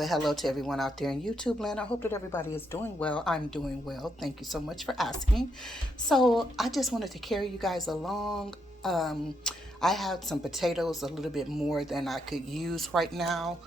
Well, hello to everyone out there in YouTube land. I hope that everybody is doing well. I'm doing well. Thank you so much for asking. So, I just wanted to carry you guys along. Um, I had some potatoes, a little bit more than I could use right now.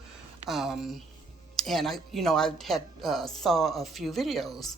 Um, and I had saw a few videos,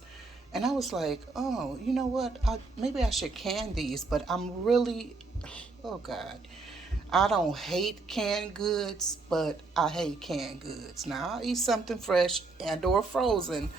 and I was like, oh, you know what? Maybe I should can these, but I'm really, oh God, I don't hate canned goods, but I hate canned goods. Now I'll eat something fresh and or frozen,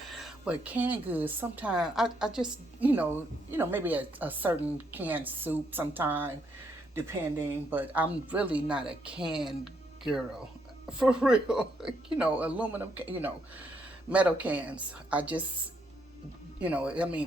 but canned goods sometimes I just maybe a certain canned soup sometime, depending. But I'm really not a canned girl for real. Aluminum, metal cans. Of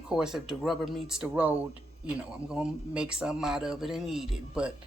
course, if the rubber meets the road, I'm going to make something out of it and eat it. But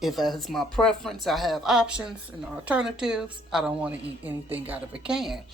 if it's my preference, I have options and alternatives. I don't want to eat anything out of a can.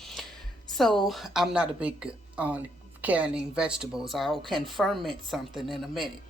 So I'm not a big on canning vegetables. I can ferment something in a minute.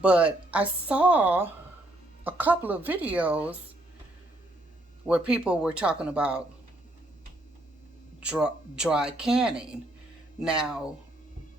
But I saw a couple of videos where people were talking about dry canning. Now,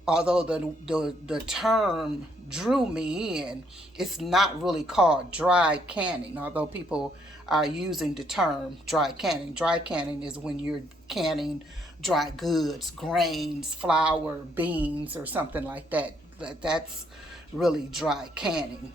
although the term drew me in, it's not really called dry canning. Although people are using the term dry canning. Dry canning is when you're canning dry goods, grains, flour, beans, or something like that. That's really dry canning.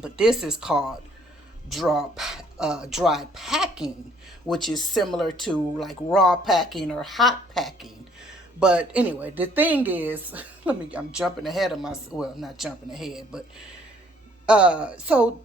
But this is called dry packing, which is similar to like raw packing or hot packing. But anyway, the thing is, I'm jumping ahead of my, well, not jumping ahead, but so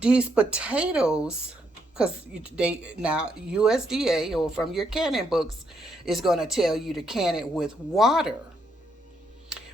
these potatoes, because they now USDA or from your canning books is going to tell you to can it with water,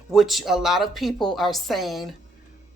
which a lot of people are saying,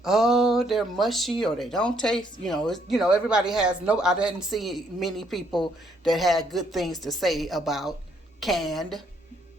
oh, they're mushy or they don't taste. Everybody has no. I didn't see many people that had good things to say about canned,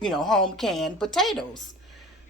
home canned potatoes.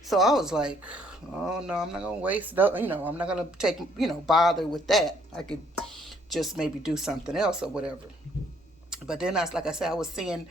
So I was like, oh no, I'm not gonna waste. I'm not gonna take bother with that. I could just maybe do something else or whatever. But then like I said, I was seeing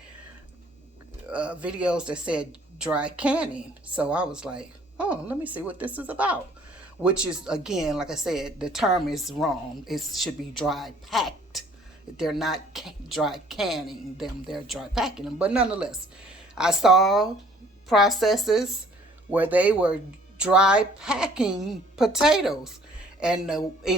videos that said dry canning. So I was like, oh, let me see what this is about. Which is, again, like I said, the term is wrong. It should be dry packed. They're not dry canning them, they're dry packing them. But nonetheless, I saw processes where they were dry packing potatoes and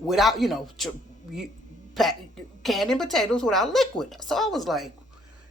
without, canning potatoes without liquid. So I was like,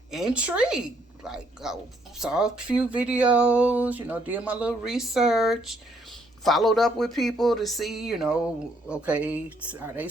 intrigued. Like, I saw a few videos, did my little research, followed up with people to see, okay, are they,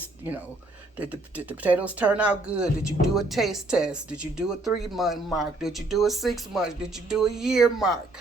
did the potatoes turn out good? Did you do a taste test? Did you do a 3-month mark? Did you do a 6 month? Did you do a year mark?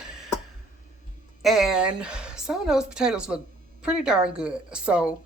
And some of those potatoes look pretty darn good. So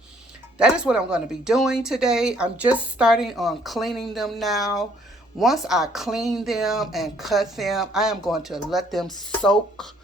that is what I'm going to be doing today. I'm just starting on cleaning them now. Once I clean them and cut them, I am going to let them soak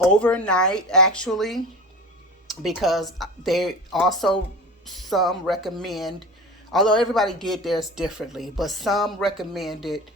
overnight, actually, because they also, some recommend, although everybody did theirs differently, but some recommended,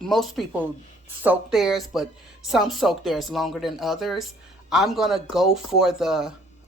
most people soak theirs, but some soak theirs longer than others. I'm going to go for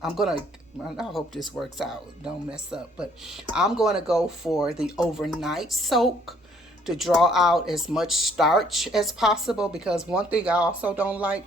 I hope this works out, don't mess up, but I'm going to go for the overnight soak to draw out as much starch as possible, because one thing I also don't like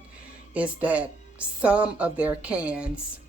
is that some of their cans,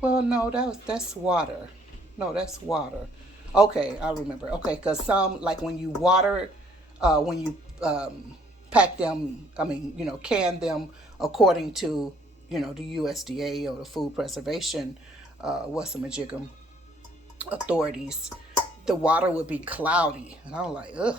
well, no, that's water. No, that's water. Okay, I remember. Okay, because some, like when you water, when you pack them, can them according to, the USDA or the Food Preservation, whatsamajigam authorities, the water would be cloudy. And I'm like, ugh,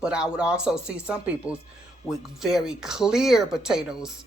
But I would also see some people with very clear potatoes,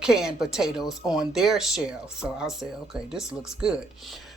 canned potatoes on their shelf. So I'll say, okay, this looks good.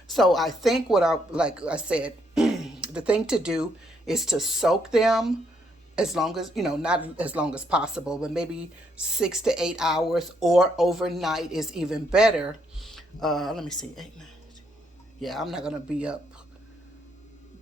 So I think like I said, the thing to do is to soak them as long as, not as long as possible, but maybe 6 to 8 hours, or overnight is even better. Let me see, 8, 9. Yeah, I'm not going to be up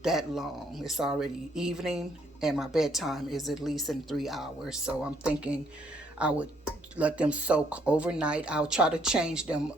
that long. It's already evening, and my bedtime is at least in 3 hours. So I'm thinking I would let them soak overnight. I'll try to change them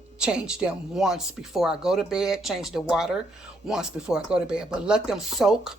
once before I go to bed, change the water once before I go to bed, but let them soak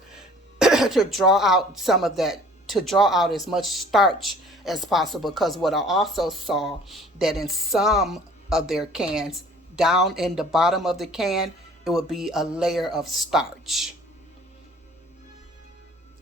to draw out some of that, to draw out as much starch as possible. Because what I also saw, that in some of their cans, down in the bottom of the can, it would be a layer of starch,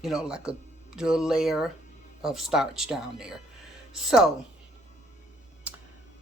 like a little layer of starch down there. So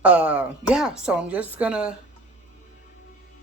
yeah, so I'm just gonna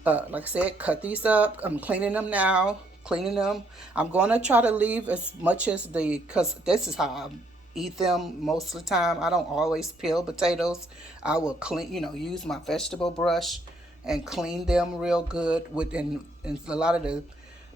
like I said, cut these up. I'm cleaning them now. Cleaning them. I'm going to try to leave as much as because this is how I eat them most of the time. I don't always peel potatoes. I will clean, use my vegetable brush and clean them real good. And a lot of the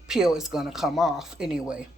peel is going to come off anyway.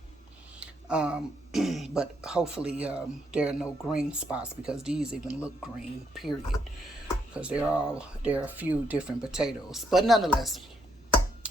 But hopefully there are no green spots, because these even look green, period. Because there are a few different potatoes. But nonetheless,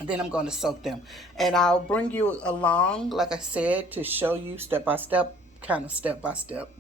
then I'm going to soak them. And I'll bring you along, like I said, to show you step by step,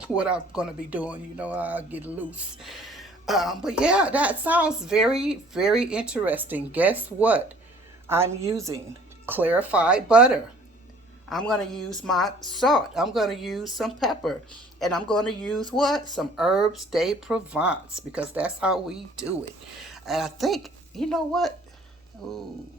what I'm going to be doing. I'll get loose. But yeah, that sounds very, very interesting. Guess what? I'm using clarified butter. I'm going to use my salt. I'm going to use some pepper. And I'm going to use what? Some herbs de Provence, because that's how we do it. And I think, you know what? Ooh,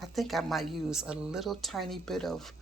I think I might use a little tiny bit of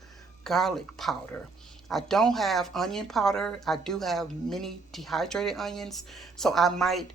garlic powder. I don't have onion powder. I do have mini dehydrated onions. So I might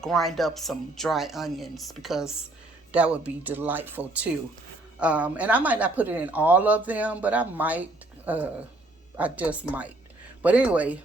grind up some dry onions, because that would be delightful too. And I might not put it in all of them, but I might. I just might. But anyway,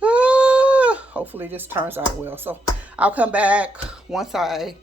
hopefully this turns out well. So I'll come back once I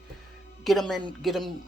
get them,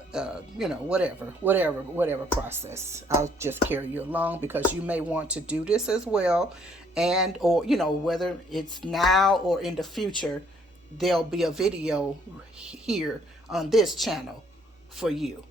whatever process. I'll just carry you along, because you may want to do this as well. And, or, whether it's now or in the future, there'll be a video here on this channel for you.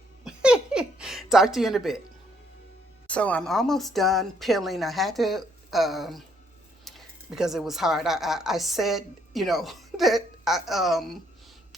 Talk to you in a bit. So I'm almost done peeling. I had to, because it was hard. I said, that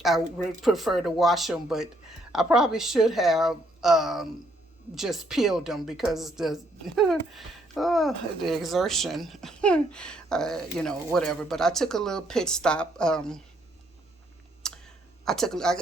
I would prefer to wash them, but I probably should have just peeled them, because the exertion, whatever. But I took a little pit stop. I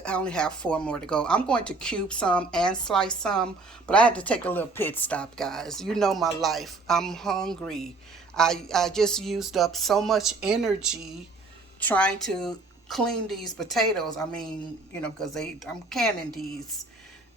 only have 4 more to go. I'm going to cube some and slice some, but I had to take a little pit stop, guys. You know my life. I'm hungry. I just used up so much energy trying to clean these potatoes. I mean, because I'm canning these,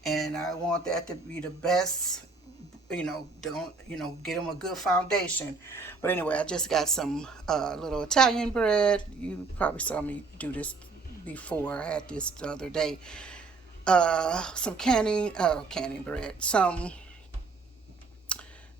and I want that to be the best. Don't get them a good foundation. But anyway, I just got some little Italian bread. You probably saw me do this before. I had this the other day. Some canning bread, some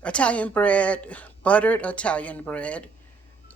Italian bread, buttered Italian bread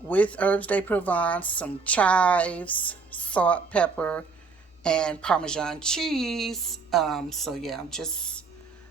with herbs de Provence, some chives, salt, pepper, and Parmesan cheese. So yeah, I'm just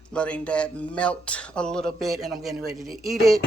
letting that melt a little bit, and I'm getting ready to eat it,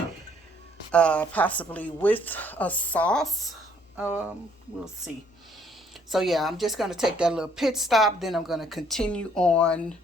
possibly with a sauce. We'll see. So yeah, I'm just going to take that little pit stop. Then I'm going to continue on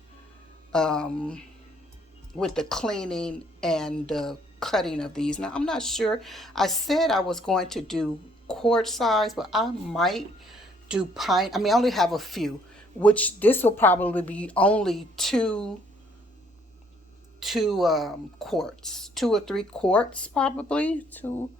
with the cleaning and the cutting of these. Now, I'm not sure. I said I was going to do quart size, but I might do pint. I mean, I only have a few, which this will probably be only two quarts, 2 or 3 quarts, probably. Let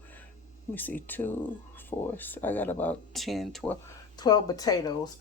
me see, 2, 4. I got about 10, 12 potatoes.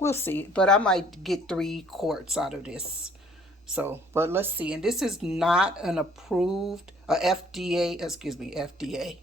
We'll see, but I might get 3 quarts out of this. So, but let's see. And this is not an approved FDA, FDA,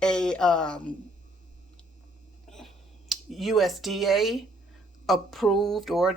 a USDA approved, or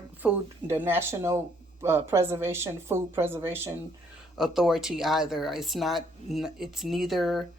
the National Food Preservation Authority either. It's neither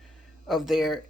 of their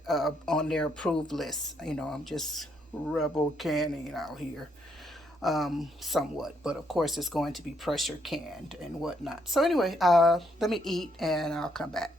on their approved list. I'm just rebel canning out here, somewhat. But of course, it's going to be pressure canned and whatnot. So anyway, let me eat and I'll come back.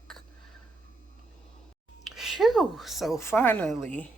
Phew! So finally,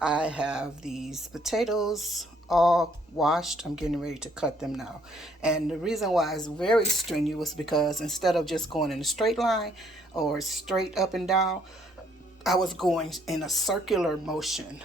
I have these potatoes all washed. I'm getting ready to cut them now. And the reason why it's very strenuous because instead of just going in a straight line or straight up and down, I was going in a circular motion.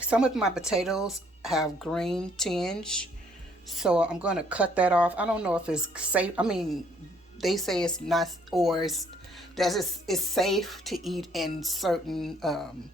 Some of my potatoes have green tinge, so I'm going to cut that off. I don't know if it's safe. I mean, they say it's not, or it's safe to eat in certain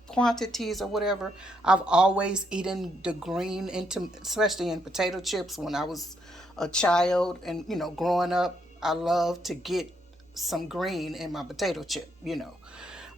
quantities or whatever. I've always eaten the green, into especially in potato chips when I was a child, and growing up, I love to get some green in my potato chip.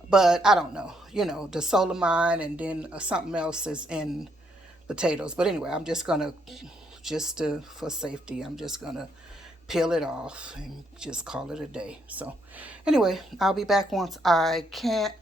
But I don't know, the solamine and then something else is in potatoes. But anyway, I'm just gonna, for safety, I'm just gonna peel it off and just call it a day. So anyway, I'll be back once I can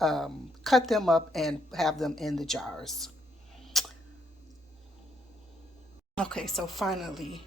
cut them up and have them in the jars. Okay, so finally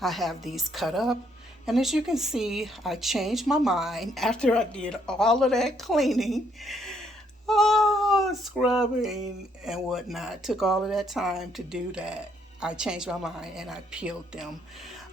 I have these cut up. And as you can see, I changed my mind after I did all of that cleaning. Oh, scrubbing and whatnot. Took all of that time to do that. I changed my mind and I peeled them.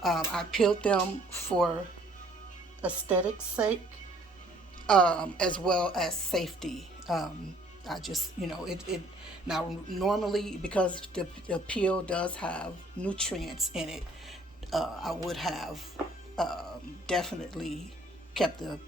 I peeled them for aesthetic's sake, as well as safety. I just, it now normally because the peel does have nutrients in it, I would have definitely kept the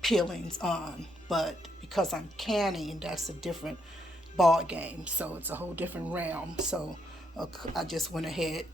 peelings on, but because I'm canning, that's a different ball game. So it's a whole different realm. So I just went ahead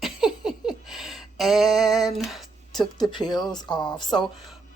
and took the peels off. So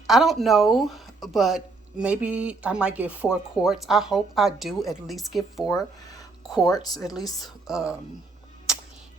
I don't know, but maybe I might get 4 quarts. I hope I do at least get 4 quarts, at least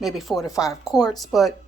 maybe 4 to 5 quarts, but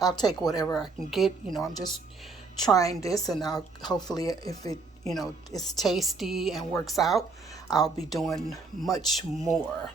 I'll take whatever I can get. I'm just trying this, and I'll hopefully, if it, is tasty and works out, I'll be doing much more.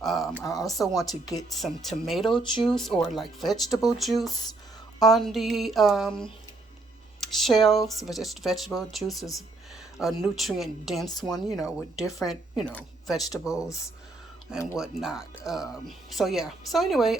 I also want to get some tomato juice or like vegetable juice on the shelves. Vegetable juice is a nutrient dense one, with different, vegetables and whatnot. So yeah. So anyway,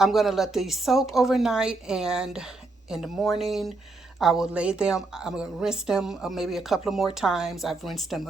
I'm gonna let these soak overnight, and in the morning, I will lay them. I'm gonna rinse them maybe a couple of more times. I've rinsed them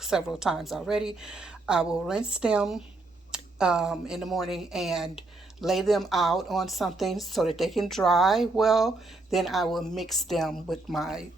several times already. I will rinse them in the morning and lay them out on something so that they can dry well. Then I will mix them with my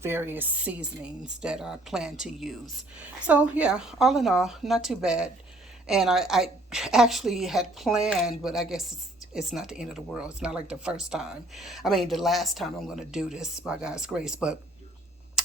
various seasonings that I plan to use. So yeah, all in all, not too bad. And I actually had planned, but I guess it's not the end of the world. It's not like the first time. I mean, the last time I'm going to do this, by God's grace. But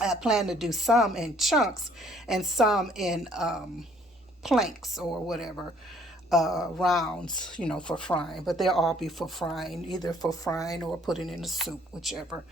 I plan to do some in chunks and some in planks or whatever, rounds, for frying. But they'll all be for frying, either for frying or putting in a soup, whichever.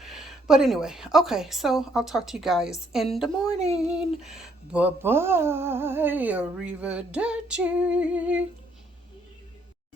But anyway, okay, so I'll talk to you guys in the morning. Bye-bye. Arrivederci.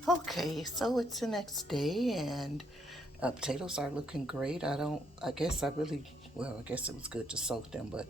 Okay, so it's the next day, and potatoes are looking great. I guess I guess it was good to soak them, but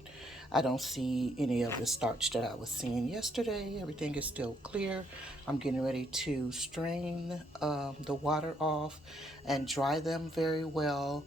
I don't see any of the starch that I was seeing yesterday. Everything is still clear. I'm getting ready to strain the water off and dry them very well,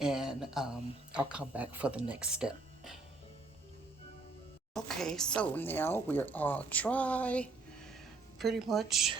and I'll come back for the next step. Okay, so now we're all dry, pretty much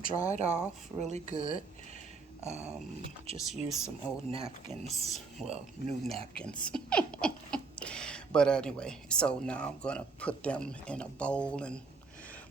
dried off really good. Just use some old napkins, well, new napkins. But anyway, so now I'm gonna put them in a bowl and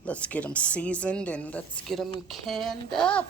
let's get them seasoned and let's get them canned up.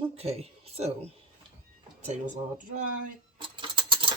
Okay, so potatoes all dry,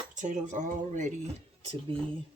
potatoes all ready to be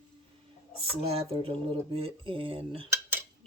slathered a little bit in,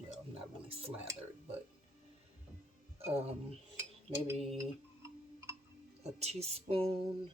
well, not really slathered, but maybe a teaspoon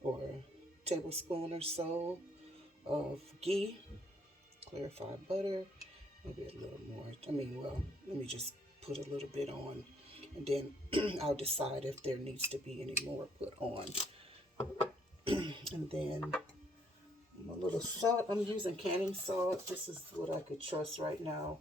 or tablespoon or so of ghee, clarified butter, Maybe a little more. I mean, well, let me just put a little bit on, and then I'll decide if there needs to be any more put on. And then a little salt. I'm using canning salt. This is what I could trust right now,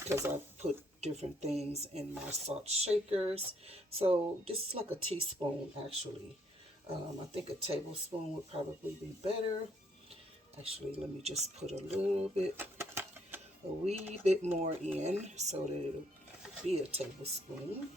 because I put different things in my salt shakers. So this is like a teaspoon actually. I think a tablespoon would probably be better. Actually, let me just put a wee bit more in so that it'll be a tablespoon.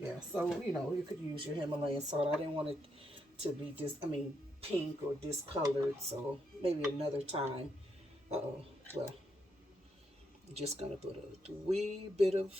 Yeah, so you could use your Himalayan salt. I didn't want it to be pink or discolored, so maybe another time. Uh-oh, well, I'm just gonna put a wee bit of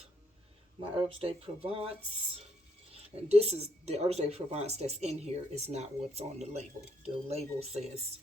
my Herbs de Provence. And this is the Herbs de Provence that's in here is not what's on the label. The label says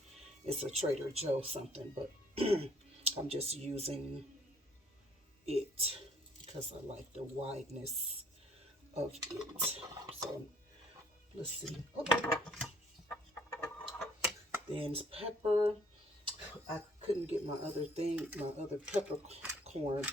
it's a Trader Joe something, but I'm just using it because I like the wideness of it. So let's see. Okay. Then pepper. I couldn't get my other peppercorn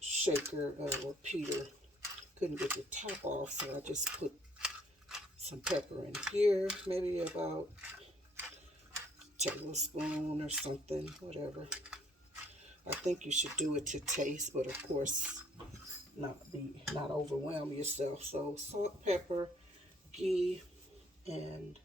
shaker or Peter. Couldn't get the top off, so I just put some pepper in here, maybe about a tablespoon or something, whatever. I think you should do it to taste, but of course not overwhelm yourself. So salt, pepper, ghee, and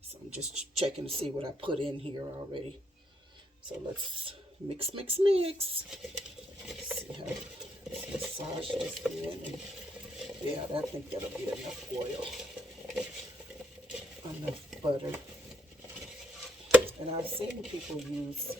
so I'm just checking to see what I put in here already. So let's mix, mix, mix. Let's see how let's massage this in. And yeah, I think that'll be enough oil, enough butter. And I've seen people use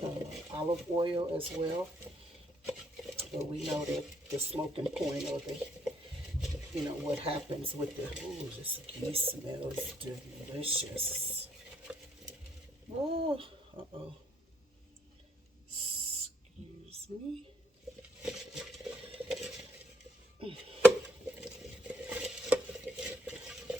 olive oil as well. But we know that the smoking point or what happens with this ghee smells delicious. Oh, uh-oh. Excuse me.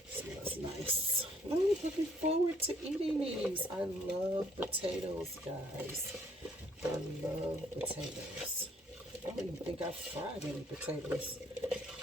Smells nice. I'm looking forward to eating these. I love potatoes, guys. I love potatoes. I don't even think I've fried any potatoes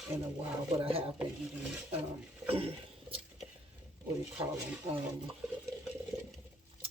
in a while, but I have been eating, what do you call them?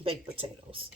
Baked potatoes.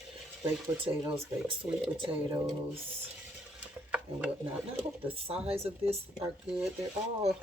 Baked potatoes, baked sweet potatoes, and whatnot. And I hope the size of this are good. They're all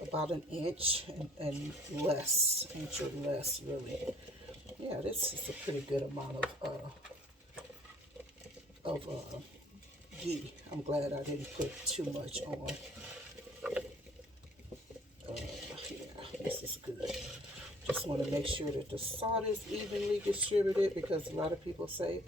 about an inch and less, inch or less, really. Yeah, this is a pretty good amount of ghee. I'm glad I didn't put too much on. Yeah, this is good. Just want to make sure that the salt is evenly distributed, because a lot of people say,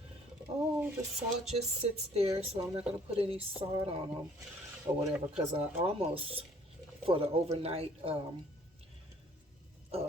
oh, the salt just sits there, so I'm not going to put any salt on them or whatever, because I almost, for the overnight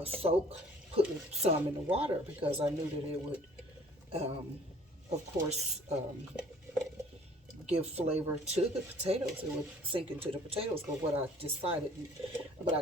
soak, put some in the water because I knew that it would, of course, give flavor to the potatoes. It would sink into the potatoes. But I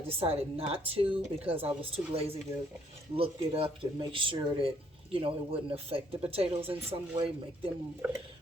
decided not to, because I was too lazy to look it up to make sure that it wouldn't affect the potatoes in some way, make them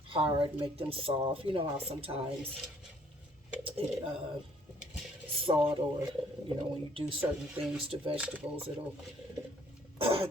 hard, make them soft. You know how sometimes it, salt or when you do certain things to vegetables, it'll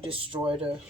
destroy the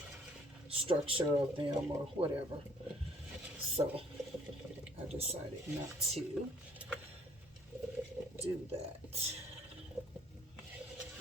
structure of them or whatever. So I decided not to do that.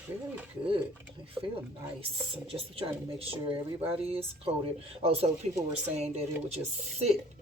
Very good. They feel nice. I'm just trying to make sure everybody is coated. Also, people were saying that it would just sit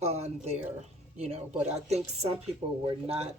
on there, but I think some people were not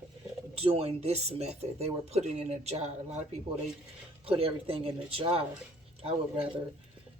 doing this method. They were putting it in a jar. A lot of people, they put everything in a jar. I would rather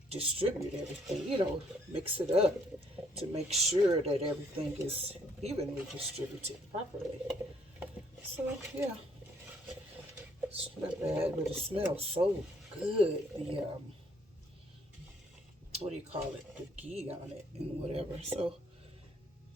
distribute everything, mix it up to make sure that everything is evenly distributed properly. So, yeah. It's not bad, but it smells so good. The, what do you call it? The ghee on it and whatever. So,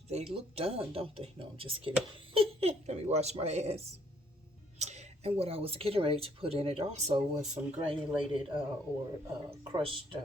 they look done, don't they? No, I'm just kidding. Let me wash my hands. And what I was getting ready to put in it also was some granulated or crushed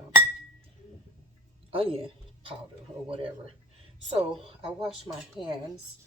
onion powder or whatever. So I wash my hands.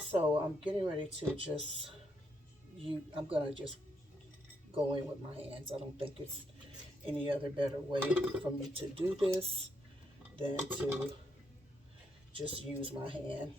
So I'm getting ready to just I'm gonna just go in with my hands. I don't think it's any other better way for me to do this than to just use my hand.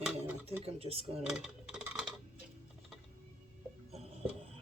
And I think I'm just gonna,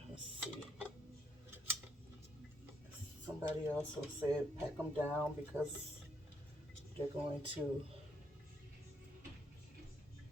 let's see. Somebody also said pack them down because they're going to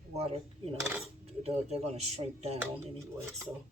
water, they're going to shrink down anyway. So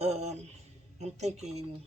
um, I'm thinking,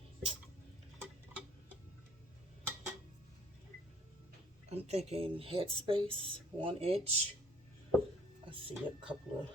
headspace, 1 inch. I see a couple of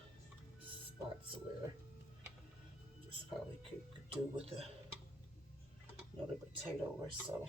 spots where this probably could do with another potato or so.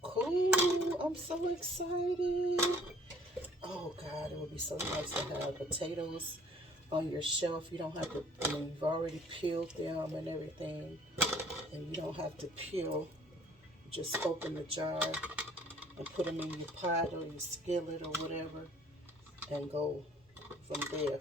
Cool, I'm so excited. Oh God, it would be so nice to have potatoes on your shelf. You don't have to, you've already peeled them and everything, and you don't have to peel. Just open the jar and put them in your pot or your skillet or whatever and go from there.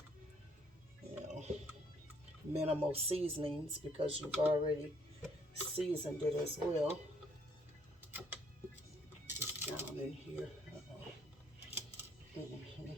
You know, minimal seasonings because you've already seasoned it as well. Just down in here. Mm-hmm.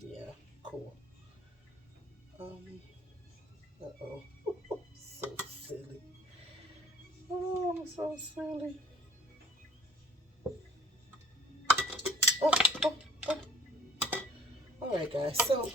Yeah, cool. Uh-oh. So silly. Oh, I'm so silly. Oh, oh, oh. All right, guys. So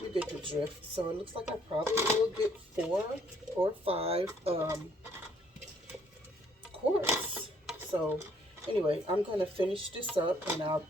you get the drift. So it looks like I probably will get 4 or 5 quarts. So anyway, I'm going to finish this up and I'll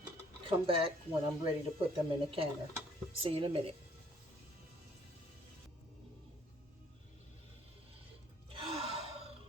come back when I'm ready to put them in a canner. See you in a minute.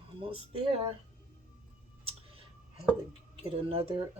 Almost there. I have to get another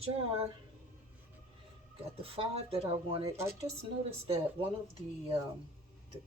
jar. Got the 5 that I wanted. I just noticed that one of the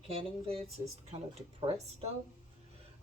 canning lids is kind of depressed though.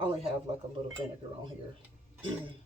I only have like a little vinegar on here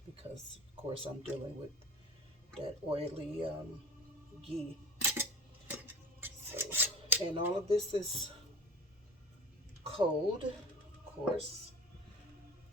because of course I'm dealing with that oily ghee. So, and all of this is cold, of course.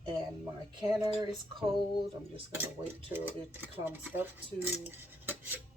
And my canner is cold. I'm just gonna wait till it comes up to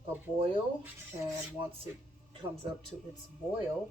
a boil. And once it comes up to its boil,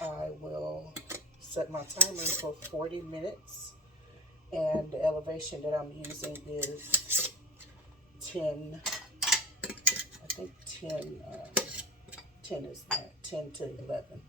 I will set my timer for 40 minutes. And the elevation that I'm using is 10, I think 10 is not, 10 to 11.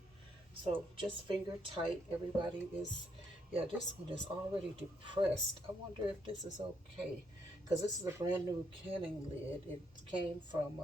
So just finger tight. Everybody is, yeah, this one is already depressed. I wonder if this is okay. Because this is a brand new canning lid. It came from,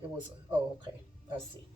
it was, oh, okay. I see.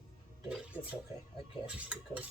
It's okay, I guess, because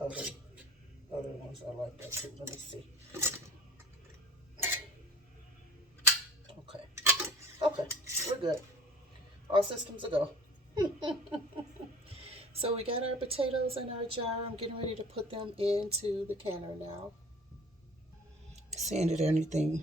other, other ones are like that too. Let me see. Okay. Okay, we're good. All systems are go. So we got our potatoes in our jar. I'm getting ready to put them into the canner now. Seeing that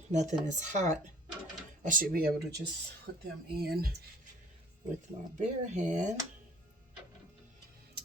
nothing is hot, I should be able to just put them in with my bare hand.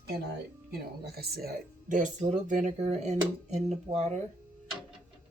And like I said, there's little vinegar in the water.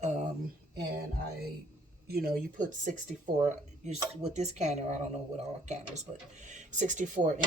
And you put 64, with this canner, I don't know what all canners, but 64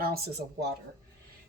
ounces of water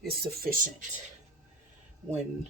is sufficient when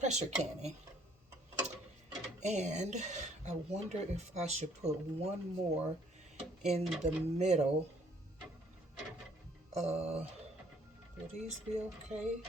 pressure canning. And I wonder if I should put one more in the middle. Will these be okay?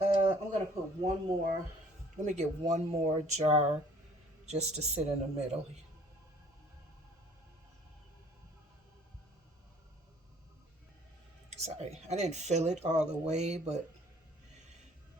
I'm going to put one more. Let me get one more jar just to sit in the middle. Sorry, I didn't fill it all the way, but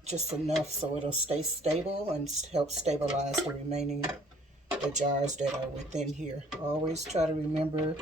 just enough so it'll stay stable and help stabilize the jars that are within here. Always try to remember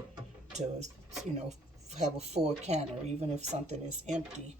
to, you know, have a full canner, even if something is empty.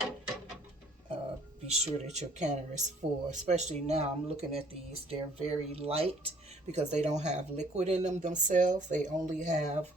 Be sure that your canner is full. Especially now, I'm looking at these. They're very light because they don't have liquid in them themselves. They only have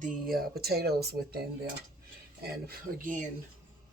the potatoes within them. And again,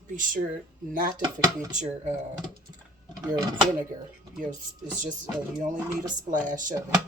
be sure not to forget your vinegar. It's just you only need a splash of it,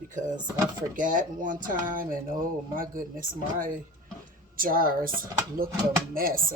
because I forgot one time, and oh my goodness, my jars looked a mess,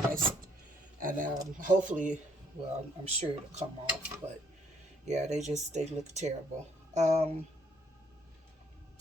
and hopefully, well, I'm sure it'll come off, but yeah, they look terrible.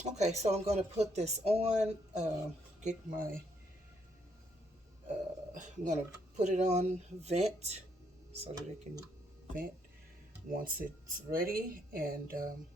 Okay, so I'm gonna put this on. Get my I'm gonna put it on vent so that it can vent once it's ready, and I'm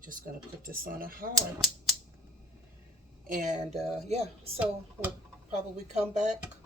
just gonna put this on a high, and yeah, so we'll probably come back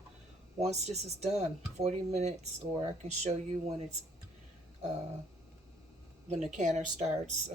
once this is done, 40 minutes, or I can show you uh, when the canner starts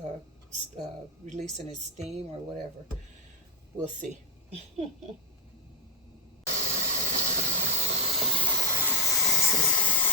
releasing its steam or whatever. We'll see. This is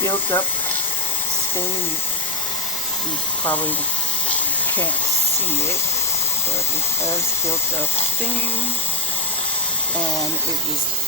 built up steam. You probably can't see it, but it has built up steam, and it is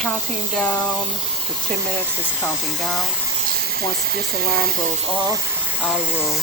counting down. The 10 minutes is counting down. Once this alarm goes off, I will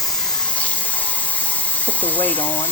put the weight on,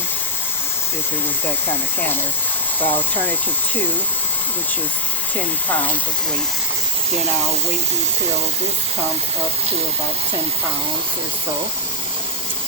if it was that kind of canner. But I'll turn it to 2, which is 10 pounds of weight. Then I'll wait until this comes up to about 10 pounds or so.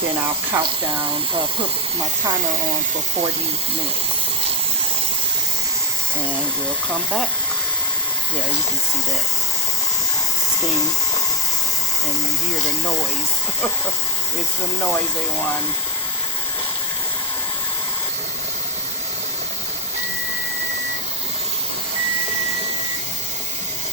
Then I'll count down, put my timer on for 40 minutes. And we'll come back. Yeah, you can see that steam, and you hear the noise. It's the noisy one.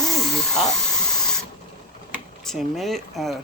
Ooh, you're hot.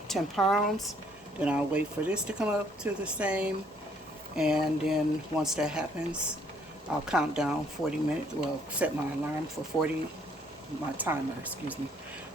10 pounds. Then I'll wait for this to come up to the same, and then once that happens, I'll count down 40 minutes. Well, set my alarm for 40, my timer, excuse me,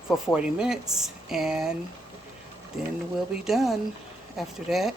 for 40 minutes, and then we'll be done. After that,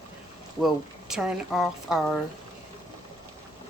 we'll turn off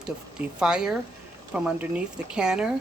the fire from underneath the canner.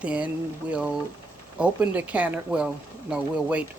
Then we'll open the canner. Well, no, we'll wait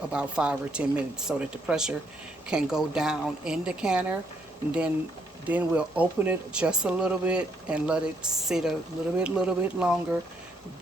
about 5 or 10 minutes so that the pressure can go down in the canner. And then we'll open it just a little bit and let it sit a little bit longer.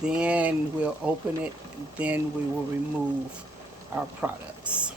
Then we'll open it. Then we will remove our products.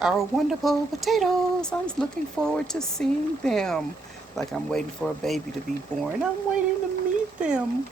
Our wonderful potatoes. I'm looking forward to seeing them. Like I'm waiting for a baby to be born. I'm waiting to meet them.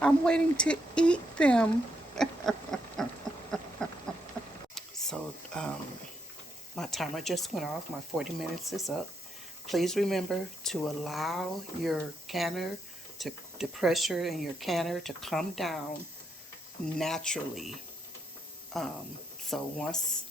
I'm waiting to eat them. So my timer just went off. My 40 minutes is up. Please remember to allow your canner the pressure in your canner to come down naturally. So once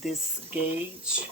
this gauge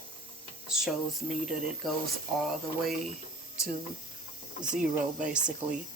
shows me that it goes all the way to 0, basically,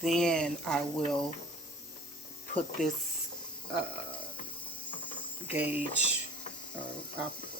then I will put this gauge,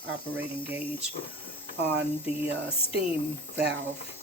operating gauge, on the steam valve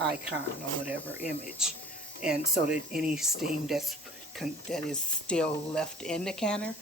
icon or whatever image, and so that any steam that is still left in the canner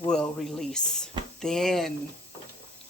will release. Then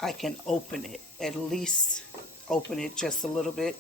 I can open it, at least open it just a little bit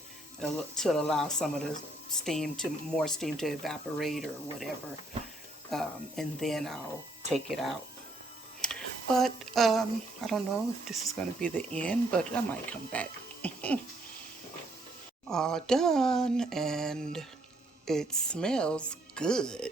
to allow some of the more steam to evaporate or whatever, and then I'll take it out. But I don't know if this is going to be the end, but I might come back. All done, and it smells good.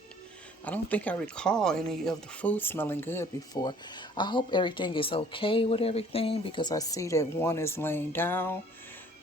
I don't think I recall any of the food smelling good before. I hope everything is okay with everything, because I see that one is laying down.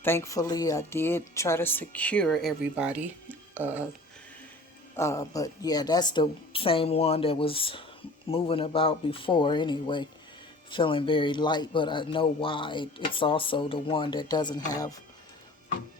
Thankfully, I did try to secure everybody. Uh, but yeah, that's the same one that was moving about before anyway. Feeling very light, but I know why. It's also the one that doesn't have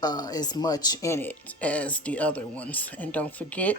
as much in it as the other ones. And don't forget,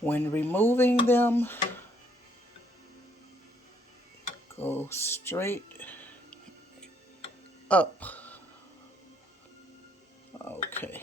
when removing them, go straight up. Okay,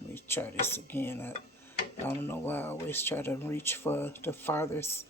let me try this again. I don't know why I always try to reach for the farthest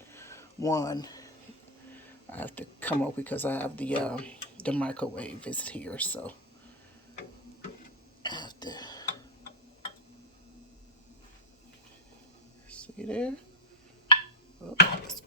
one. I have to come up because I have the microwave is here, so I have to see there. Oh, it's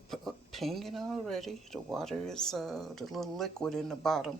pinging already. The water is the little liquid in the bottom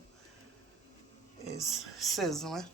is sizzling.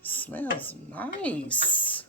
Smells nice.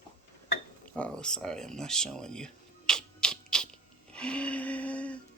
Oh, sorry, I'm not showing you.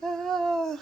Ah,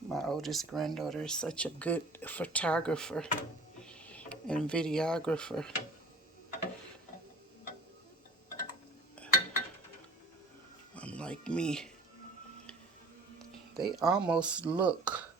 my oldest granddaughter is such a good photographer and videographer. Unlike me, they almost look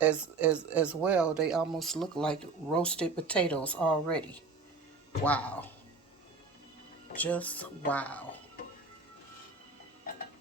as well. They almost look like roasted potatoes already. Wow, just wow.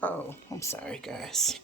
Oh, I'm sorry, guys.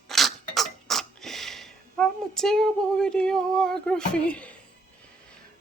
I'm a terrible videography.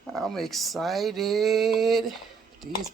I'm excited. These,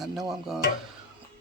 I know I'm gonna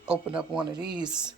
open up one of these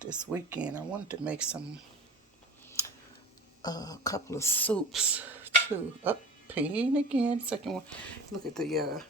this weekend. I wanted to make some a couple of soups too. Up, pinging again. Second one. Look at the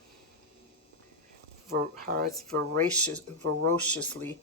how it's ferociously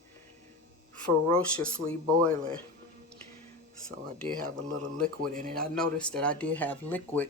boiling. So I did have a little liquid in it. I noticed that I did have liquid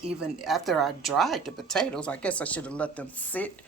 even after I dried the potatoes. I guess I should have let them sit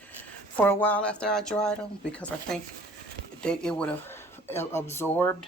for a while after I dried them because I think it would have absorbed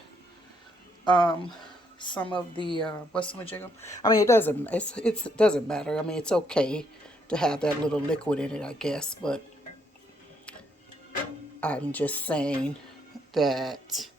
some of the what's the jiggle? I mean, it doesn't matter. I mean, it's okay to have that little liquid in it, I guess, but I'm just saying that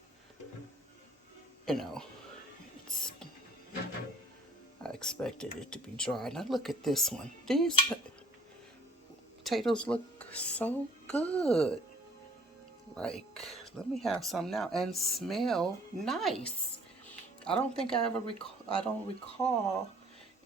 you know it's. I expected it to be dry. Now look at this one. These potatoes look so good. Like, let me have some now and smell nice. I don't think I ever I don't recall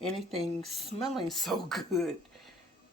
anything smelling so good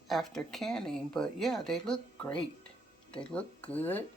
after canning, but yeah, they look great. They look good.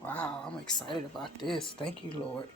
Wow, I'm excited about this. Thank you, Lord.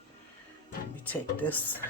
Let me take this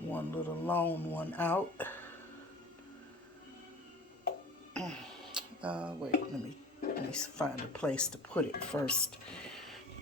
one little lone one out. Wait, let me find a place to put it first.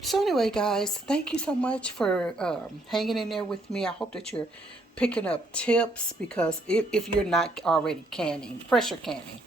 So anyway, guys, thank you so much for hanging in there with me. I hope that you're picking up tips because if you're not already canning, pressure canning,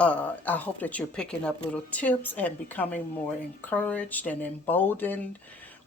I hope that you're picking up little tips and becoming more encouraged and emboldened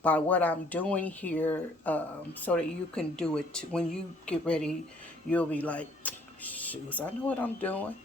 by what I'm doing here so that you can do it. When you get ready, you'll be like, shoes, I know what I'm doing.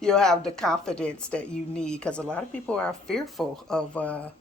You'll have the confidence that you need because a lot of people are fearful of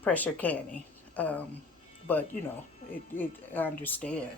pressure canning. But, you know, I understand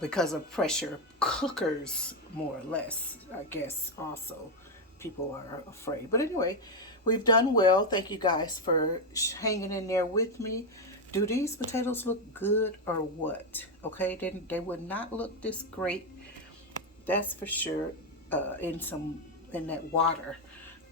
because of pressure cookers, more or less, I guess, also people are afraid. But anyway, we've done well. Thank you guys for hanging in there with me. Do these potatoes look good or what? Okay, they would not look this great, that's for sure, in that water.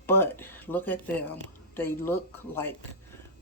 But look at them. They look like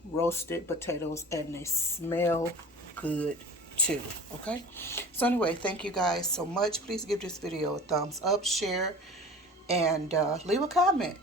roasted potatoes and they smell good too. Okay, so anyway, thank you guys so much. Please give this video a thumbs up, share, and leave a comment.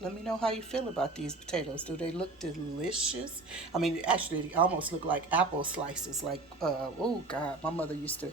Let me know how you feel about these potatoes. Do they look delicious? I mean, actually they almost look like apple slices. Like oh god, my mother used to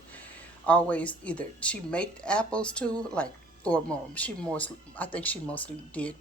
always, either she made apples too, like, or more, I think she mostly did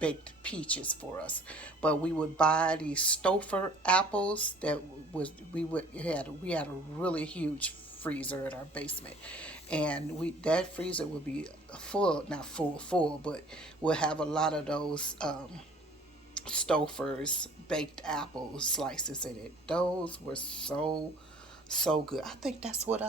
baked peaches for us. But we would buy these Stouffer apples that was we had a really huge freezer in our basement, and we that freezer would be full, not full, but we'll have a lot of those Stouffer's baked apple slices in it. Those were so good. I think that's what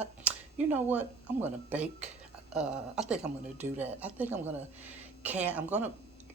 you know what, I'm gonna bake. I think I'm gonna do that. I think I'm gonna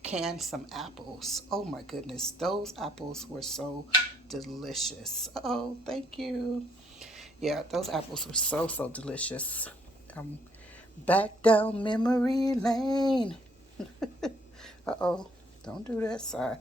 can some apples. Oh my goodness, those apples were so delicious. Oh, thank you. Yeah, those apples were so delicious. Um, Back down memory lane. Uh-oh, don't do that, sorry.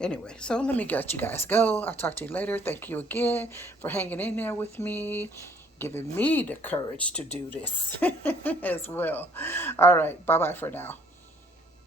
Anyway, so let me let you guys go. I'll talk to you later. Thank you again for hanging in there with me, giving me the courage to do this as well. All right, bye-bye for now.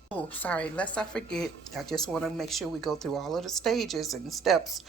Oh, sorry, lest I forget, I just want to make sure we go through all of the stages and steps.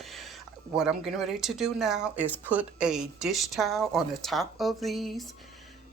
What I'm getting ready to do now is put a dish towel on the top of these.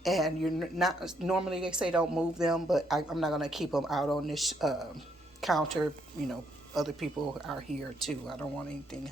And you're not, normally they say don't move them, but I'm not going to keep them out on this counter. You know, other people are here too. I don't want anything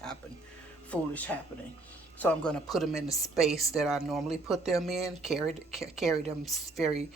foolish happening. So I'm going to put them in the space that I normally put them in, carry them very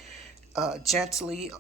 gently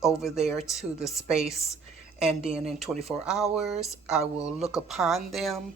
over there to the space. And then in 24 hours, I will look upon them,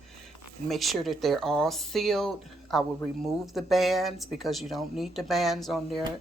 make sure that they're all sealed. I will remove the bands because you don't need the bands on there.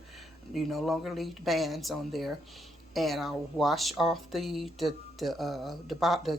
You no longer need bands on there. And I'll wash off the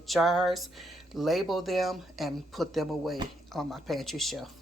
jars, label them, and put them away on my pantry shelf.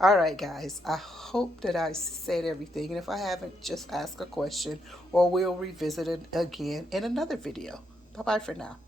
All right, guys, I hope that I said everything. And if I haven't, just ask a question or we'll revisit it again in another video. Bye-bye for now.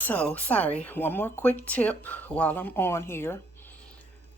So, sorry, one more quick tip while I'm on here.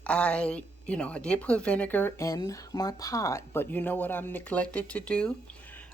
I did put vinegar in my pot, but you know what I neglected to do?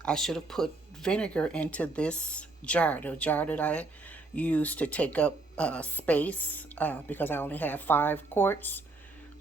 I should have put vinegar into this jar, the jar that I used to take up space because I only have 5 quarts.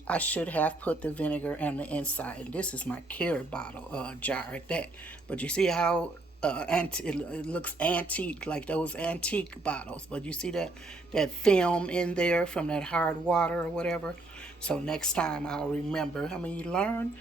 I should have put the vinegar on the inside. This is my Care bottle jar at that. But you see how it looks antique, like those antique bottles. But you see that film in there from that hard water or whatever. So next time I'll remember. I mean, you learn.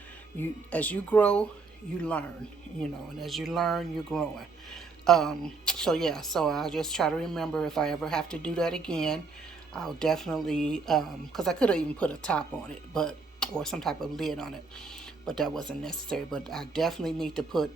As you grow, you learn. And as you learn, you're growing. So yeah, so I'll just try to remember if I ever have to do that again. I'll definitely, because I could have even put a top on it, or some type of lid on it, but that wasn't necessary. But I definitely need to put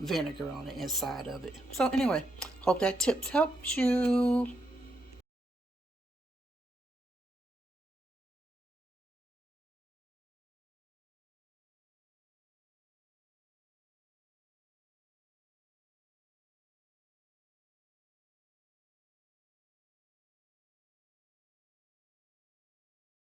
vinegar on the inside of it. So anyway, hope that tips helped you.